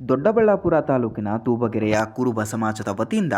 ದೊಡ್ಡಬಳ್ಳಾಪುರ ತಾಲೂಕಿನ ತೂಬಗೆರೆಯ ಕುರುಬ ಸಮಾಜದ ವತಿಯಿಂದ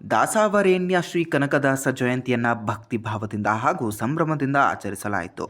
ದಾಸಾವರೇಣ್ಯ ಶ್ರೀ ಕನಕದಾಸ ಜಯಂತಿಯನ್ನು ಭಕ್ತಿ ಭಾವದಿಂದ ಹಾಗೂ ಸಂಭ್ರಮದಿಂದ ಆಚರಿಸಲಾಯಿತು.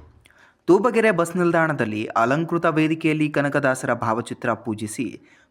ತೂಬಗೆರೆ ಬಸ್ ನಿಲ್ದಾಣದಲ್ಲಿ ಅಲಂಕೃತ ವೇದಿಕೆಯಲ್ಲಿ ಕನಕದಾಸರ ಭಾವಚಿತ್ರ ಪೂಜಿಸಿ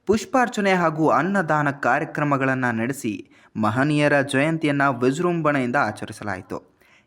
ಪುಷ್ಪಾರ್ಚನೆ ಹಾಗೂ ಅನ್ನದಾನ ಕಾರ್ಯಕ್ರಮಗಳನ್ನು ನಡೆಸಿ ಮಹನೀಯರ ಜಯಂತಿಯನ್ನು ವಿಜೃಂಭಣೆಯಿಂದ ಆಚರಿಸಲಾಯಿತು.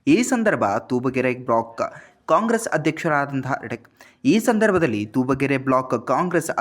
ಈ ಸಂದರ್ಭ ತೂಬಗೆರೆ ಬ್ಲಾಕ್ ಕಾಂಗ್ರೆಸ್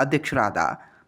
ಅಧ್ಯಕ್ಷರಾದ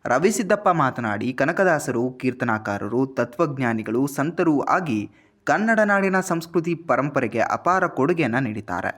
ರವಿಸಿದ್ದಪ್ಪ ಮಾತನಾಡಿ, ಕನಕದಾಸರು ಕೀರ್ತನಾಕಾರರು, ತತ್ವಜ್ಞಾನಿಗಳು, ಸಂತರು ಆಗಿ ಕನ್ನಡ ನಾಡಿನ ಸಂಸ್ಕೃತಿ ಪರಂಪರೆಗೆ ಅಪಾರ ಕೊಡುಗೆಯನ್ನು ನೀಡಿದ್ದಾರೆ.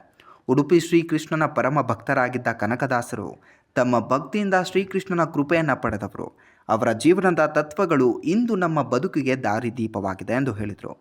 ಉಡುಪಿ ಶ್ರೀಕೃಷ್ಣನ ಪರಮ ಭಕ್ತರಾಗಿದ್ದ ಕನಕದಾಸರು ತಮ್ಮ ಭಕ್ತಿಯಿಂದ ಶ್ರೀಕೃಷ್ಣನ ಕೃಪೆಯನ್ನು ಪಡೆದವರು. ಅವರ ಜೀವನದ ತತ್ವಗಳು ಇಂದು ನಮ್ಮ ಬದುಕಿಗೆ ದಾರಿದೀಪವಾಗಿದೆ ಎಂದು ಹೇಳಿದರು.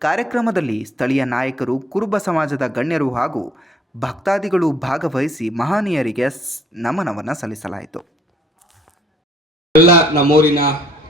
ಕಾರ್ಯಕ್ರಮದಲ್ಲಿ ಸ್ಥಳೀಯ ನಾಯಕರು, ಕುರುಬ ಸಮಾಜದ ಗಣ್ಯರು ಹಾಗೂ ಭಕ್ತಾದಿಗಳು ಭಾಗವಹಿಸಿ ಮಹನೀಯರಿಗೆ ನಮನವನ್ನು ಸಲ್ಲಿಸಲಾಯಿತು. ಎಲ್ಲ ನಮ್ಮೂರಿನ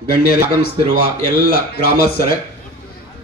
ಗಣ್ಯರು ಆಗಮಿಸುತ್ತಿರುವ ಎಲ್ಲ ಗ್ರಾಮಸ್ಥರೇ,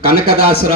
ಕನಕದಾಸರ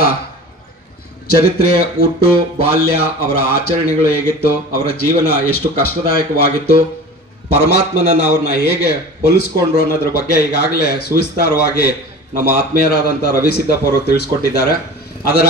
ಚರಿತ್ರೆ, ಹುಟ್ಟು, ಬಾಲ್ಯ, ಅವರ ಆಚರಣೆಗಳು ಹೇಗಿತ್ತು, ಅವರ ಜೀವನ ಎಷ್ಟು ಕಷ್ಟದಾಯಕವಾಗಿತ್ತು, ಪರಮಾತ್ಮನನ್ನು ಅವ್ರನ್ನ ಹೇಗೆ ಹೋಲಿಸ್ಕೊಂಡ್ರು ಅನ್ನೋದ್ರ ಬಗ್ಗೆ ಈಗಾಗಲೇ ಸುವಿಸ್ತಾರವಾಗಿ ನಮ್ಮ ಆತ್ಮೀಯರಾದಂಥ ರವಿಸಿದ್ದಪ್ಪ ಅವರು ತಿಳಿಸ್ಕೊಟ್ಟಿದ್ದಾರೆ. ಅದರ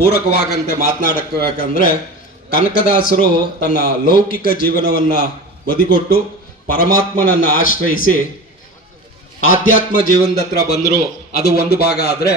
ಪೂರಕವಾಗಂತೆ ಮಾತನಾಡಬೇಕಂದ್ರೆ, ಕನಕದಾಸರು ತನ್ನ ಲೌಕಿಕ ಜೀವನವನ್ನು ಬದಿಗೊಟ್ಟು ಪರಮಾತ್ಮನನ್ನು ಆಶ್ರಯಿಸಿ ಆಧ್ಯಾತ್ಮ ಜೀವನದ ಹತ್ರ ಬಂದರು. ಅದು ಒಂದು ಭಾಗ. ಆದರೆ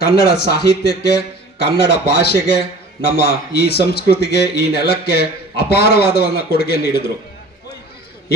ಕನ್ನಡ ಸಾಹಿತ್ಯಕ್ಕೆ, ಕನ್ನಡ ಭಾಷೆಗೆ, ನಮ್ಮ ಈ ಸಂಸ್ಕೃತಿಗೆ, ಈ ನೆಲಕ್ಕೆ ಅಪಾರವಾದವನ್ನು ಕೊಡುಗೆ ನೀಡಿದರು.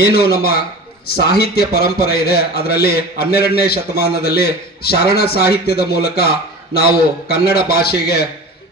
ಏನು ನಮ್ಮ ಸಾಹಿತ್ಯ ಪರಂಪರೆ ಇದೆ, ಅದರಲ್ಲಿ 12ನೇ ಶತಮಾನದಲ್ಲಿ ಶರಣ ಸಾಹಿತ್ಯದ ಮೂಲಕ ನಾವು ಕನ್ನಡ ಭಾಷೆಗೆ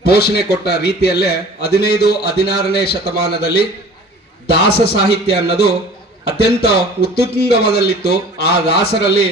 ಪೋಷಣೆ ಕೊಟ್ಟ ರೀತಿಯಲ್ಲೇ 15-16ನೇ ಶತಮಾನದಲ್ಲಿ ದಾಸ ಸಾಹಿತ್ಯ ಅನ್ನೋದು ಅತ್ಯಂತ ಉತ್ತುಂಗದಲ್ಲಿತ್ತು. ಆ ದಾಸರಲ್ಲಿ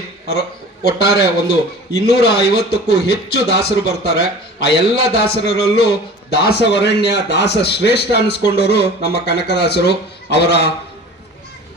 ಒಟ್ಟಾರೆ 250ಕ್ಕೂ ಹೆಚ್ಚು ದಾಸರು ಬರ್ತಾರೆ. ಆ ಎಲ್ಲ ದಾಸರಲ್ಲೂ ದಾಸವರಣ್ಯ, ದಾಸ ಶ್ರೇಷ್ಠ ಅನಿಸ್ಕೊಂಡವರು ನಮ್ಮ ಕನಕದಾಸರು. ಅವರ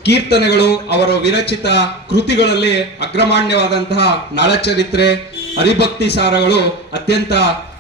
ಕೀರ್ತನೆಗಳು, ಅವರ ವಿರಚಿತ ಕೃತಿಗಳಲ್ಲಿ ಅಗ್ರಮಾನ್ಯವಾದಂತಹ ನಳಚರಿತ್ರೆ, ಹರಿಭಕ್ತಿ ಸಾರಗಳು ಅತ್ಯಂತ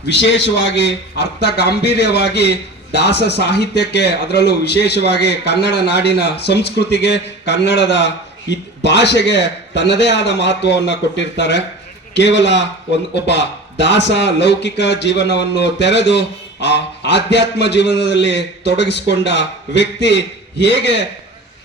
ವಿಶೇಷವಾಗಿ ಅರ್ಥ ಗಾಂಭೀರ್ಯವಾಗಿ ದಾಸ ಸಾಹಿತ್ಯಕ್ಕೆ, ಅದರಲ್ಲೂ ವಿಶೇಷವಾಗಿ ಕನ್ನಡ ನಾಡಿನ ಸಂಸ್ಕೃತಿಗೆ, ಕನ್ನಡದ ಭಾಷೆಗೆ ತನ್ನದೇ ಆದ ಮಹತ್ವವನ್ನು ಕೊಟ್ಟಿರ್ತಾರೆ. ಕೇವಲ ಒಬ್ಬ ದಾಸ ಲೌಕಿಕ ಜೀವನವನ್ನು ತೆರೆದು ಆ ಆಧ್ಯಾತ್ಮ ಜೀವನದಲ್ಲಿ ತೊಡಗಿಸಿಕೊಂಡ ವ್ಯಕ್ತಿ ಹೇಗೆ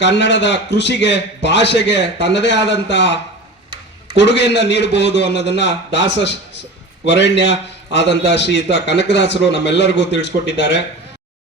ಕನ್ನಡದ ಕೃಷಿಗೆ, ಭಾಷೆಗೆ ತನ್ನದೇ ಆದಂತಹ ಕೊಡುಗೆಯನ್ನು ನೀಡಬಹುದು ಅನ್ನೋದನ್ನ ದಾಸ ವರೇಣ್ಯ ಆದಂತಹ ಶ್ರೀಯುತ ಕನಕದಾಸರು ನಮ್ಮೆಲ್ಲರಿಗೂ ತಿಳಿಸ್ಕೊಟ್ಟಿದ್ದಾರೆ.